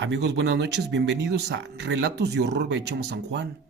Amigos, buenas noches, bienvenidos a Relatos de Horror by Chamo San Juan.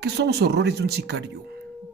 ¿Qué son los horrores de un sicario?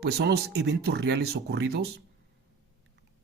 Pues son los eventos reales ocurridos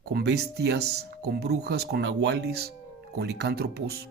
con bestias, con brujas, con nahuales, con licántropos,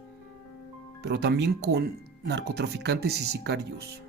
pero también con narcotraficantes y sicarios.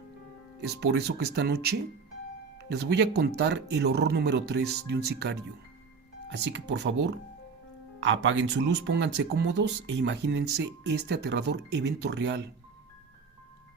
Es por eso que esta noche les voy a contar el horror número 3 de un sicario. Así que por favor, apaguen su luz, pónganse cómodos e imagínense este aterrador evento real.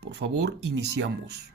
Por favor, iniciamos.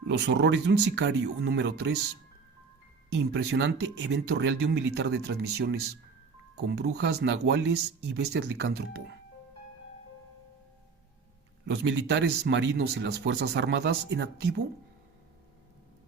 Los horrores de un sicario número 3. Impresionante evento real de un militar de transmisiones, con brujas, nahuales y bestias licántropo. Los militares marinos y las fuerzas armadas en activo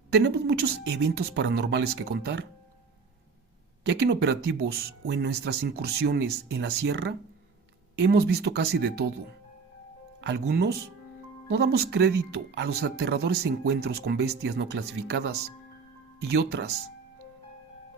tenemos muchos eventos paranormales que contar, ya que en operativos o en nuestras incursiones en la sierra hemos visto casi de todo. Algunos no damos crédito a los aterradores encuentros con bestias no clasificadas y otras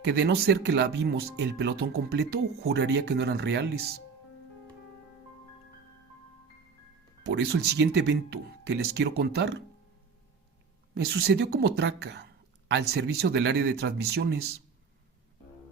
que, de no ser que la vimos el pelotón completo, juraría que no eran reales. Por eso el siguiente evento que les quiero contar me sucedió como traca al servicio del área de transmisiones,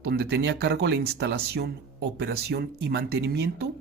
donde tenía a cargo la instalación, operación y mantenimiento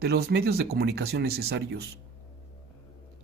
de los medios de comunicación necesarios.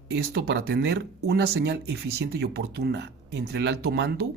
Esto para tener una señal eficiente y oportuna entre el alto mando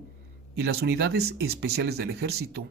y las unidades especiales del ejército,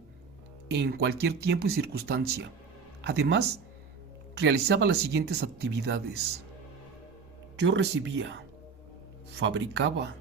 en cualquier tiempo y circunstancia. Además, realizaba las siguientes actividades. Yo recibía, fabricaba,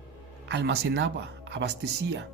almacenaba, abastecía,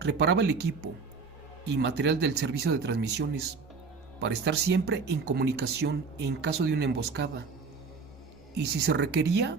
reparaba el equipo y material del servicio de transmisiones para estar siempre en comunicación en caso de una emboscada. Y si se requería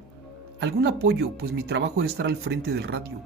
algún apoyo, pues mi trabajo era estar al frente del radio.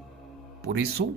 Por eso,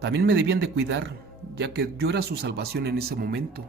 también me debían de cuidar, ya que yo era su salvación en ese momento.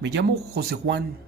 Me llamo José Juan,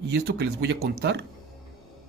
y esto que les voy a contar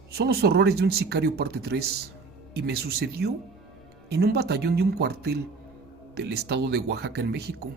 son los horrores de un sicario parte 3, y me sucedió en un batallón de un cuartel del estado de Oaxaca en México.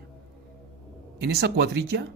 En esa cuadrilla,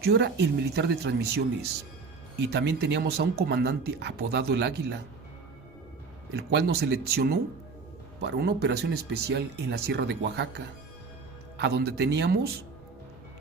yo era el militar de transmisiones, y también teníamos a un comandante apodado el Águila, el cual nos seleccionó para una operación especial en la Sierra de Oaxaca, a donde teníamos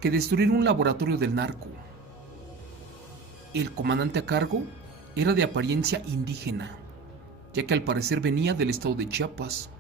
que destruir un laboratorio del narco. El comandante a cargo era de apariencia indígena, ya que al parecer venía del estado de Chiapas.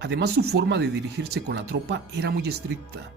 Además, su forma de dirigirse con la tropa era muy estricta.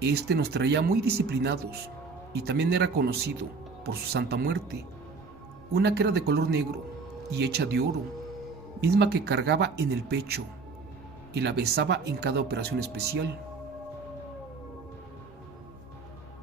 Este nos traía muy disciplinados y también era conocido por su Santa Muerte, una que era de color negro y hecha de oro, misma que cargaba en el pecho y la besaba en cada operación especial.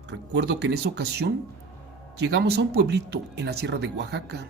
Recuerdo que en esa ocasión llegamos a un pueblito en la Sierra de Oaxaca,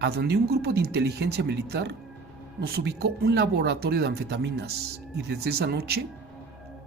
a donde un grupo de inteligencia militar nos ubicó un laboratorio de anfetaminas, y desde esa noche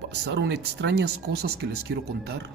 pasaron extrañas cosas que les quiero contar.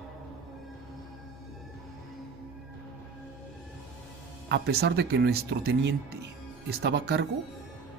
A pesar de que nuestro teniente estaba a cargo,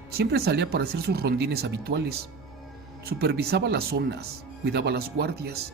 siempre salía para hacer sus rondines habituales, supervisaba las zonas, cuidaba las guardias,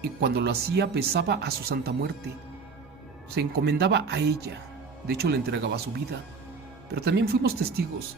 y cuando lo hacía besaba a su Santa Muerte. Se encomendaba a ella, de hecho le entregaba su vida, pero también fuimos testigos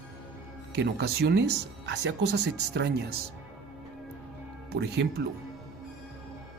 que en ocasiones hacía cosas extrañas. Por ejemplo,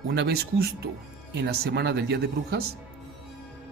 una vez justo en la semana del Día de Brujas,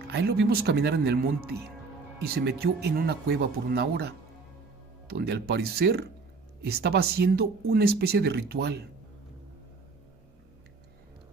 a él lo vimos caminar en el monte y se metió en una cueva por una hora, donde al parecer estaba haciendo una especie de ritual.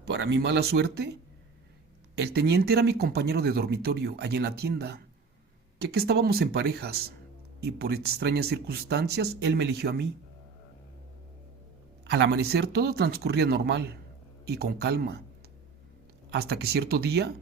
Para mi mala suerte, el teniente era mi compañero de dormitorio allí en la tienda, ya que estábamos en parejas y por extrañas circunstancias él me eligió a mí. Al amanecer todo transcurría normal y con calma, hasta que cierto día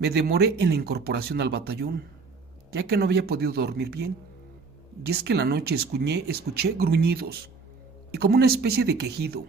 me demoré en la incorporación al batallón, ya que no había podido dormir bien. Y es que en la noche escuché gruñidos y como una especie de quejido,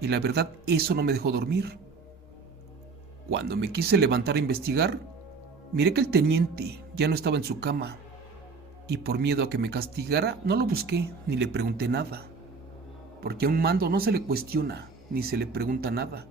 y la verdad eso no me dejó dormir. Cuando me quise levantar a investigar, miré que el teniente ya no estaba en su cama, y por miedo a que me castigara no lo busqué ni le pregunté nada, porque a un mando no se le cuestiona ni se le pregunta nada.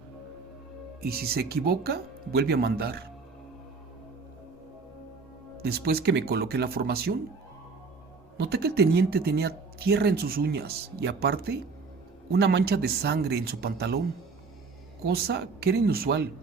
Y si se equivoca, vuelve a mandar. Después que me coloqué en la formación, noté que el teniente tenía tierra en sus uñas y aparte una mancha de sangre en su pantalón, cosa que era inusual.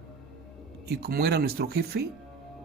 Y como era nuestro jefe,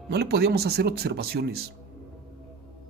no le podíamos hacer observaciones.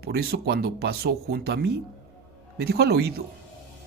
Por eso cuando pasó junto a mí, me dijo al oído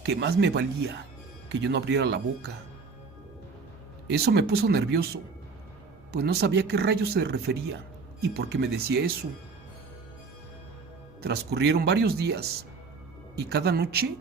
que más me valía que yo no abriera la boca. Eso me puso nervioso, pues no sabía a qué rayos se refería y por qué me decía eso. Transcurrieron varios días y cada noche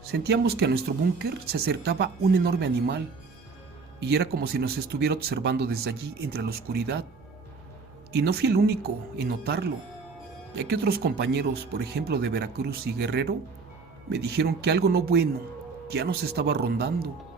sentíamos que a nuestro búnker se acercaba un enorme animal y era como si nos estuviera observando desde allí entre la oscuridad. Y no fui el único en notarlo, ya que otros compañeros, por ejemplo de Veracruz y Guerrero, me dijeron que algo no bueno ya nos estaba rondando.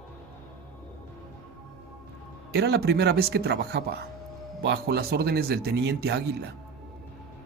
Era la primera vez que trabajaba bajo las órdenes del teniente Águila,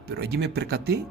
pero allí me percaté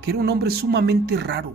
que era un hombre sumamente raro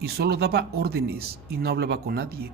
y solo daba órdenes y no hablaba con nadie.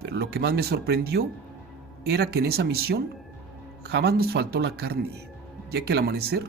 Pero lo que más me sorprendió era que en esa misión jamás nos faltó la carne, ya que al amanecer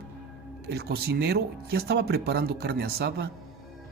el cocinero ya estaba preparando carne asada,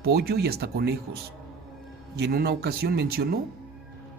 pollo y hasta conejos, y en una ocasión mencionó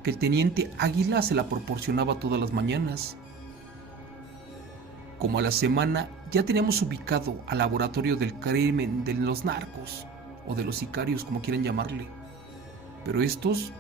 que el teniente Águila se la proporcionaba todas las mañanas. Como a la semana ya teníamos ubicado al laboratorio del crimen de los narcos, o de los sicarios como quieran llamarle, pero estos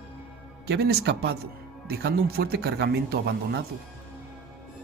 ya habían escapado, dejando un fuerte cargamento abandonado.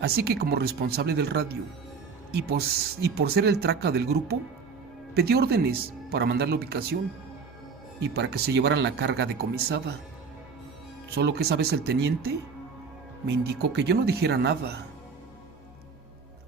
Así que como responsable del radio, y por ser el traca del grupo, pedí órdenes para mandar la ubicación y para que se llevaran la carga decomisada. Solo que esa vez el teniente me indicó que yo no dijera nada.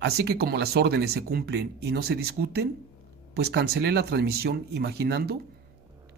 Así que como las órdenes se cumplen y no se discuten, pues cancelé la transmisión imaginando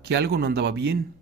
que algo no andaba bien.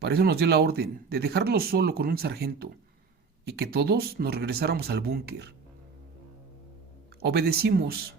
Para eso nos dio la orden de dejarlo solo con un sargento y que todos nos regresáramos al búnker. Obedecimos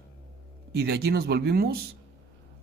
y de allí nos volvimos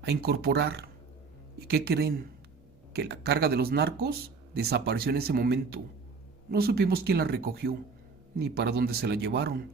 a incorporar. ¿Y qué creen? Que la carga de los narcos desapareció en ese momento. No supimos quién la recogió ni para dónde se la llevaron.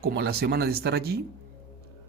Como a la semana de estar allí,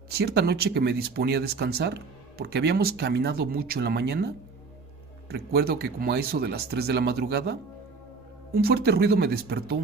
cierta noche que me disponía a descansar, porque habíamos caminado mucho en la mañana, recuerdo que como a eso de las 3 de la madrugada, un fuerte ruido me despertó,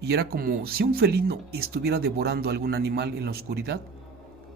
y era como si un felino estuviera devorando a algún animal en la oscuridad,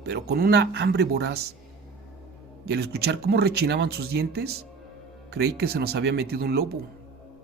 pero con una hambre voraz. Y al escuchar cómo rechinaban sus dientes, creí que se nos había metido un lobo,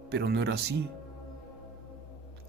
pero no era así.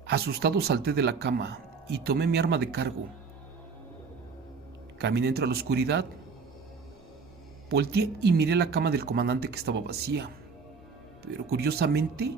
Asustado salté de la cama y tomé mi arma de cargo. Caminé entre la oscuridad, volteé y miré la cama del comandante que estaba vacía, pero curiosamente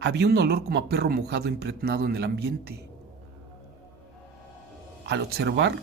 había un olor como a perro mojado impregnado en el ambiente. Al observar,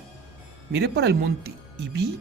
miré para el monte y vi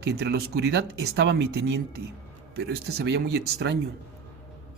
que entre la oscuridad estaba mi teniente, pero este se veía muy extraño.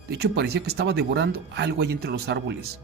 De hecho, parecía que estaba devorando algo ahí entre los árboles.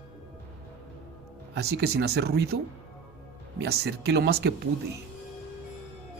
Así que sin hacer ruido, me acerqué lo más que pude.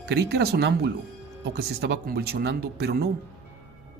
Creí que era sonámbulo o que se estaba convulsionando, pero no.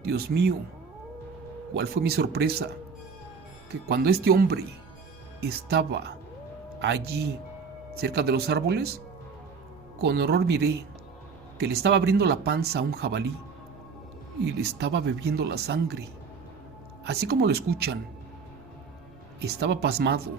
Dios mío, ¿cuál fue mi sorpresa? Que cuando este hombre estaba allí, cerca de los árboles, con horror miré que le estaba abriendo la panza a un jabalí y le estaba bebiendo la sangre. Así como lo escuchan, estaba pasmado,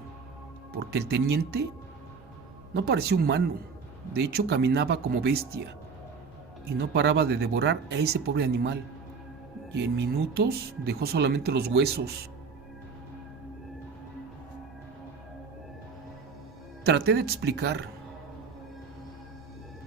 porque el teniente no parecía humano, de hecho caminaba como bestia, y no paraba de devorar a ese pobre animal, y en minutos dejó solamente los huesos. Traté de explicar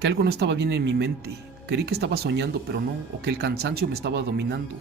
que algo no estaba bien en mi mente. Creí que estaba soñando, pero no, o que el cansancio me estaba dominando.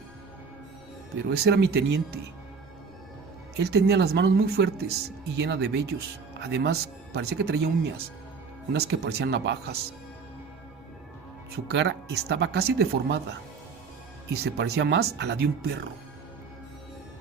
Pero ese era mi teniente. Él tenía las manos muy fuertes y llenas de vellos. Además, parecía que traía uñas, unas que parecían navajas. Su cara estaba casi deformada y se parecía más a la de un perro.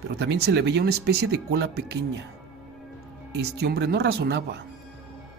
Pero también se le veía una especie de cola pequeña. Este hombre no razonaba,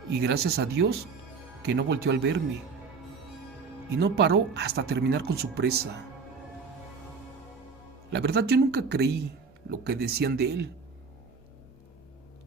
y gracias a Dios que no volteó al verme, y no paró hasta terminar con su presa. La verdad, yo nunca creí lo que decían de él.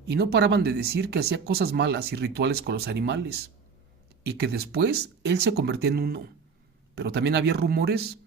Y no paraban de decir que hacía cosas malas y rituales con los animales, y que después él se convertía en uno. Pero también había rumores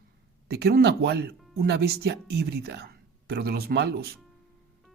de que era un nahual, una bestia híbrida, pero de los malos,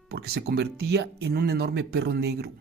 porque se convertía en un enorme perro negro,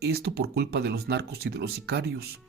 esto por culpa de los narcos y de los sicarios.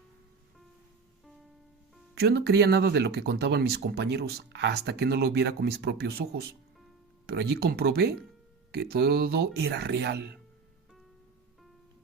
Yo no creía nada de lo que contaban mis compañeros hasta que no lo viera con mis propios ojos, pero allí comprobé que todo era real.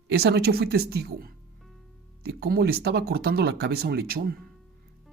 Esa noche fui testigo de cómo le estaba cortando la cabeza a un lechón,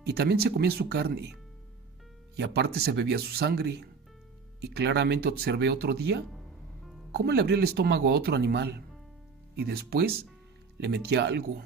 y también se comía su carne, y aparte se bebía su sangre, y claramente observé otro día cómo le abría el estómago a otro animal, y después le metía algo.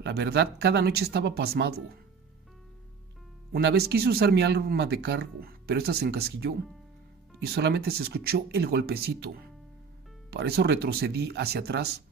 La verdad, cada noche estaba pasmado. Una vez quise usar mi arma de cargo, pero esta se encasquilló, y solamente se escuchó el golpecito. Para eso retrocedí hacia atrás,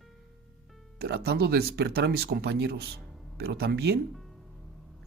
tratando de despertar a mis compañeros, pero también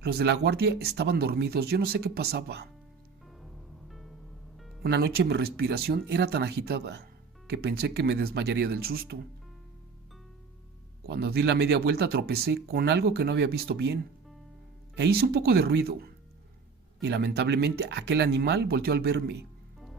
los de la guardia estaban dormidos. Yo no sé qué pasaba. Una noche mi respiración era tan agitada que pensé que me desmayaría del susto. Cuando di la media vuelta tropecé con algo que no había visto bien, e hice un poco de ruido, y lamentablemente aquel animal volteó al verme,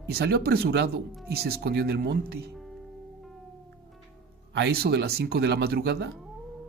y salió apresurado y se escondió en el monte. A eso de las 5 de la madrugada,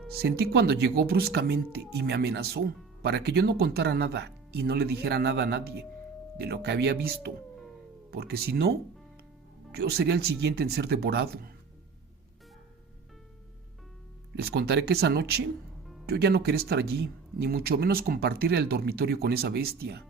sentí cuando llegó bruscamente y me amenazó para que yo no contara nada y no le dijera nada a nadie de lo que había visto, porque si no, yo sería el siguiente en ser devorado. Les contaré que esa noche yo ya no quería estar allí, ni mucho menos compartir el dormitorio con esa bestia.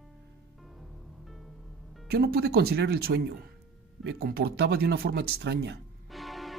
Yo no pude conciliar el sueño, me comportaba de una forma extraña.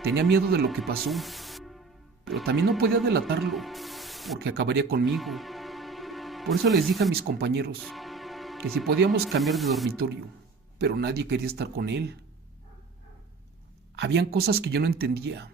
Tenía miedo de lo que pasó, pero también no podía delatarlo, porque acabaría conmigo. Por eso les dije a mis compañeros que si podíamos cambiar de dormitorio, pero nadie quería estar con él. Habían cosas que yo no entendía.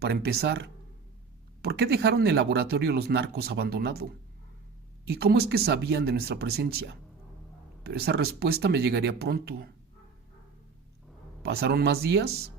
Para empezar, ¿por qué dejaron el laboratorio los narcos abandonado? ¿Y cómo es que sabían de nuestra presencia? Pero esa respuesta me llegaría pronto. Pasaron más días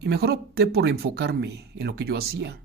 y mejor opté por enfocarme en lo que yo hacía.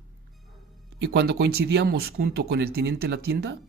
Y cuando coincidíamos junto con el teniente en la tienda,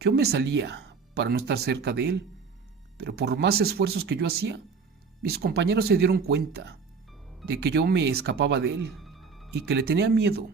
yo me salía para no estar cerca de él, pero por más esfuerzos que yo hacía, mis compañeros se dieron cuenta de que yo me escapaba de él y que le tenía miedo,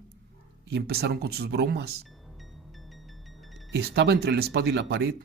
y empezaron con sus bromas. Estaba entre la espada y la pared.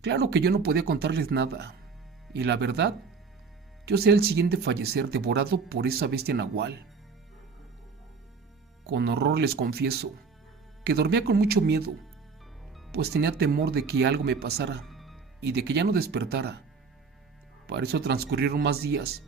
Claro que yo no podía contarles nada, y la verdad, yo sería el siguiente a fallecer devorado por esa bestia nahual. Con horror les confieso que dormía con mucho miedo, pues tenía temor de que algo me pasara y de que ya no despertara. Para eso transcurrieron más días,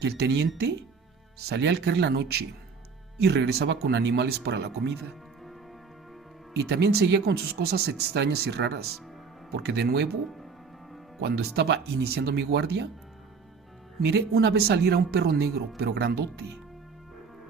y el teniente salía al caer la noche y regresaba con animales para la comida. Y también seguía con sus cosas extrañas y raras, porque de nuevo, cuando estaba iniciando mi guardia, miré una vez salir a un perro negro, pero grandote.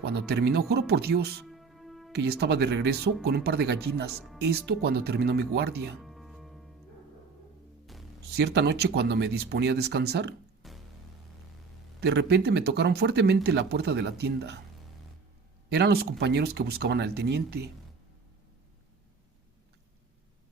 Cuando terminó, juro por Dios, que ya estaba de regreso con un par de gallinas, esto cuando terminó mi guardia. Cierta noche, cuando me disponía a descansar, de repente me tocaron fuertemente la puerta de la tienda. Eran los compañeros que buscaban al teniente.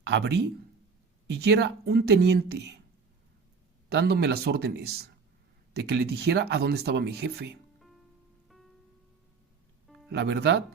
Abrí y era un teniente, dándome las órdenes de que le dijera a dónde estaba mi jefe. La verdad,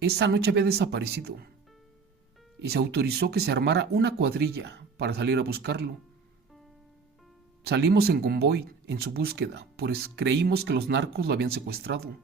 esa noche había desaparecido y se autorizó que se armara una cuadrilla para salir a buscarlo. Salimos en convoy en su búsqueda, pues creímos que los narcos lo habían secuestrado.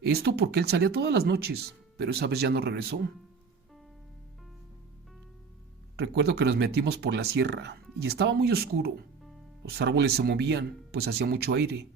Esto porque él salía todas las noches, pero esa vez ya no regresó. Recuerdo que nos metimos por la sierra y estaba muy oscuro. Los árboles se movían, pues hacía mucho aire,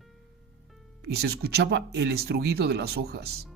y se escuchaba el estrugido de las hojas.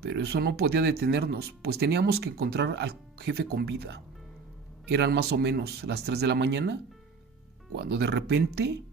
Pero eso no podía detenernos, pues teníamos que encontrar al jefe con vida. Eran más o menos las 3 de la mañana, cuando de repente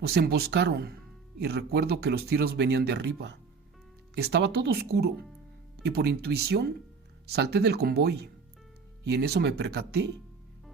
nos emboscaron, y recuerdo que los tiros venían de arriba. Estaba todo oscuro, y por intuición salté del convoy, y en eso me percaté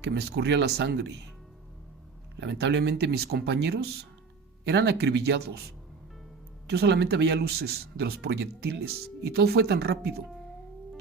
que me escurría la sangre. Lamentablemente mis compañeros eran acribillados. Yo solamente veía luces de los proyectiles y todo fue tan rápido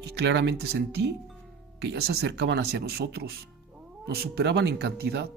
y claramente sentí que ya se acercaban hacia nosotros, nos superaban en cantidad.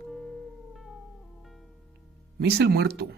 Me hice el muerto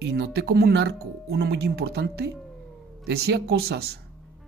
y noté como un narco, uno muy importante, decía cosas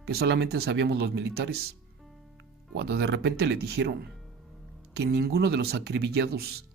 que solamente sabíamos los militares. Cuando de repente le dijeron que ninguno de los acribillados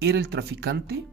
era el traficante,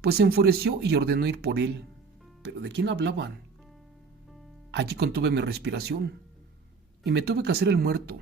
pues se enfureció y ordenó ir por él. ¿Pero de quién hablaban? Allí contuve mi respiración y me tuve que hacer el muerto.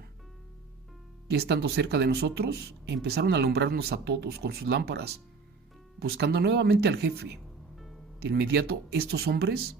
Ya estando cerca de nosotros, empezaron a alumbrarnos a todos con sus lámparas, buscando nuevamente al jefe. De inmediato, estos hombres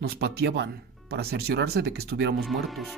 nos pateaban para cerciorarse de que estuviéramos muertos.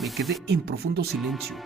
Me quedé en profundo silencio,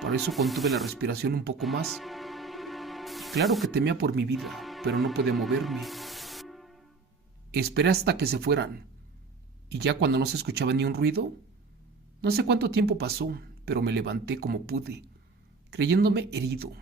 por eso contuve la respiración un poco más. Claro que temía por mi vida, pero no podía moverme. Esperé hasta que se fueran, y ya cuando no se escuchaba ni un ruido, no sé cuánto tiempo pasó, pero me levanté como pude, creyéndome herido.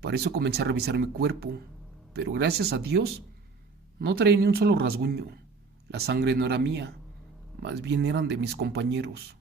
Para eso comencé a revisar mi cuerpo, pero gracias a Dios no traía ni un solo rasguño. La sangre no era mía, más bien eran de mis compañeros.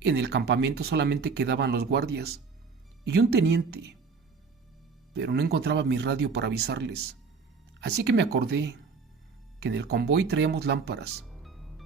En el campamento solamente quedaban los guardias y un teniente, pero no encontraba mi radio para avisarles. Así que me acordé que en el convoy traíamos lámparas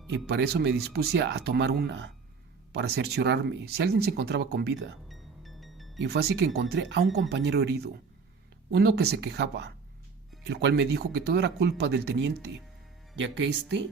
y para eso me dispuse a tomar una, para cerciorarme si alguien se encontraba con vida. Y fue así que encontré a un compañero herido, uno que se quejaba, el cual me dijo que todo era culpa del teniente, ya que éste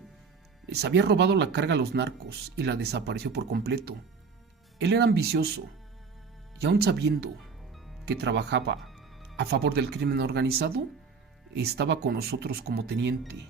les había robado la carga a los narcos y la desapareció por completo. Él era ambicioso y aún sabiendo que trabajaba a favor del crimen organizado, estaba con nosotros como teniente.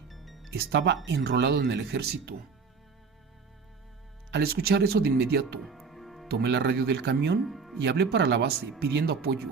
Estaba enrolado en el ejército. Al escuchar eso de inmediato, tomé la radio del camión y hablé para la base pidiendo apoyo.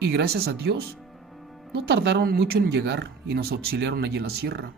Y gracias a Dios, no tardaron mucho en llegar y nos auxiliaron allí en la sierra.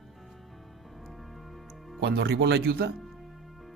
Cuando arribó la ayuda,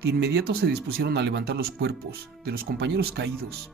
de inmediato se dispusieron a levantar los cuerpos de los compañeros caídos.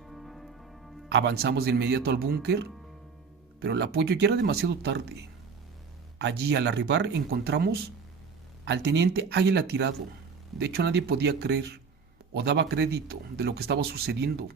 Avanzamos de inmediato al búnker, pero el apoyo ya era demasiado tarde. Allí al arribar encontramos al teniente Águila tirado. De hecho nadie podía creer o daba crédito de lo que estaba sucediendo,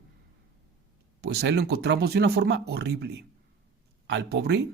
pues a él lo encontramos de una forma horrible. Al pobre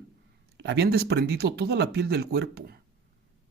le habían desprendido toda la piel del cuerpo.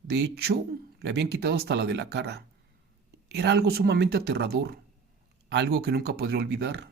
De hecho, le habían quitado hasta la de la cara. Era algo sumamente aterrador, algo que nunca podré olvidar,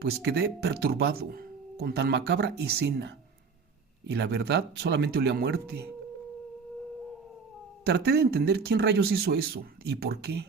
pues quedé perturbado con tan macabra escena, y la verdad solamente olía a muerte. Traté de entender quién rayos hizo eso y por qué.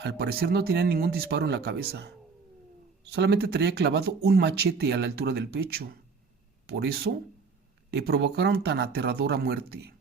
Al parecer no tenía ningún disparo en la cabeza, solamente traía clavado un machete a la altura del pecho. Por eso le provocaron tan aterradora muerte.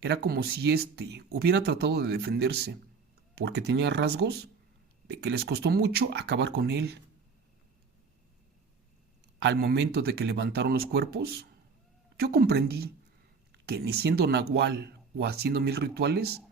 Era como si éste hubiera tratado de defenderse, porque tenía rasgos de que les costó mucho acabar con él. Al momento de que levantaron los cuerpos, yo comprendí que ni siendo nahual o haciendo 1000 rituales,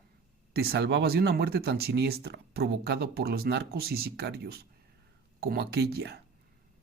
te salvabas de una muerte tan siniestra provocada por los narcos y sicarios como aquella,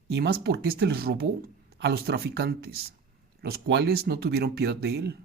y más porque éste les robó a los traficantes, los cuales no tuvieron piedad de él.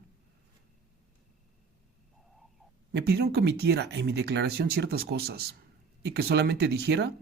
Me pidieron que omitiera en mi declaración ciertas cosas y que solamente dijera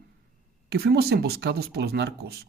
que fuimos emboscados por los narcos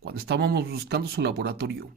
cuando estábamos buscando su laboratorio,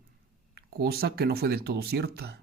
cosa que no fue del todo cierta.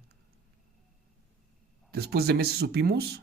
Después de meses supimos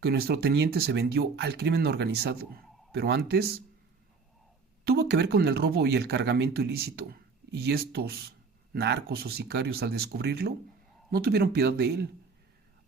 que nuestro teniente se vendió al crimen organizado, pero antes tuvo que ver con el robo y el cargamento ilícito, y estos narcos o sicarios, al descubrirlo, no tuvieron piedad de él.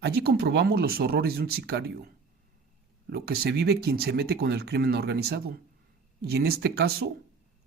Allí comprobamos los horrores de un sicario, lo que se vive quien se mete con el crimen organizado, y en este caso,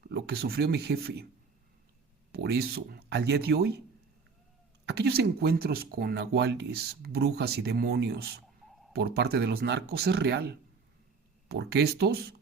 lo que sufrió mi jefe. Por eso, al día de hoy, aquellos encuentros con nahuales, brujas y demonios por parte de los narcos es real, porque estos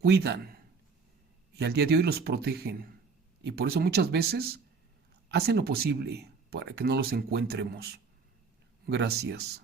cuidan y al día de hoy los protegen, y por eso muchas veces hacen lo posible para que no los encuentremos. Gracias.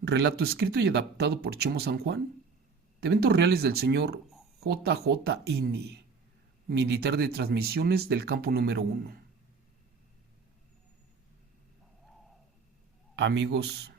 Relato escrito y adaptado por Chemo San Juan, de eventos reales del señor JJ INI, militar de transmisiones del campo número 1. Amigos,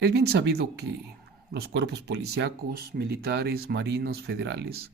es bien sabido que los cuerpos policíacos, militares, marinos, federales,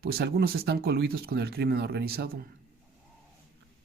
pues algunos están coludidos con el crimen organizado.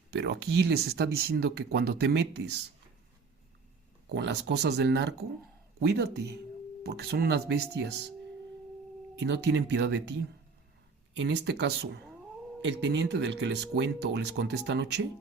Pero aquí les está diciendo que cuando te metes con las cosas del narco, cuídate, porque son unas bestias y no tienen piedad de ti. En este caso, el teniente del que les cuento o les conté esta noche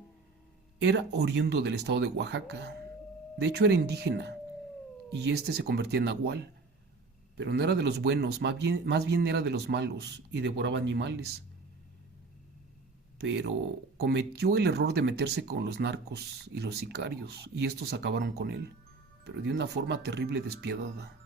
era oriundo del estado de Oaxaca. De hecho era indígena y este se convertía en nahual, pero no era de los buenos, más bien era de los malos y devoraba animales. Pero cometió el error de meterse con los narcos y los sicarios, y estos acabaron con él, pero de una forma terrible y despiadada.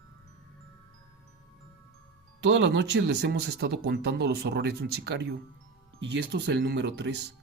Todas las noches les hemos estado contando los horrores de un sicario, y esto es el número 3.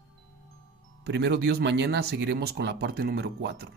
Primero Dios, mañana seguiremos con la parte número 4,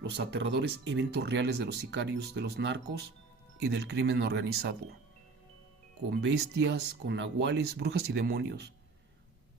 los aterradores eventos reales de los sicarios, de los narcos y del crimen organizado, con bestias, con nahuales, brujas y demonios,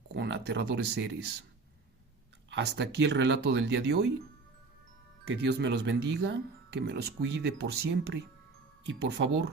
con aterradores seres. Hasta aquí el relato del día de hoy. Que Dios me los bendiga, que me los cuide por siempre y por favor,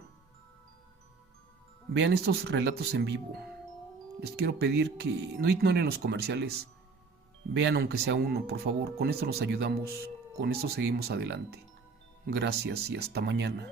vean estos relatos en vivo. Les quiero pedir que no ignoren los comerciales. Vean aunque sea uno, por favor. Con esto nos ayudamos, con esto seguimos adelante. Gracias y hasta mañana.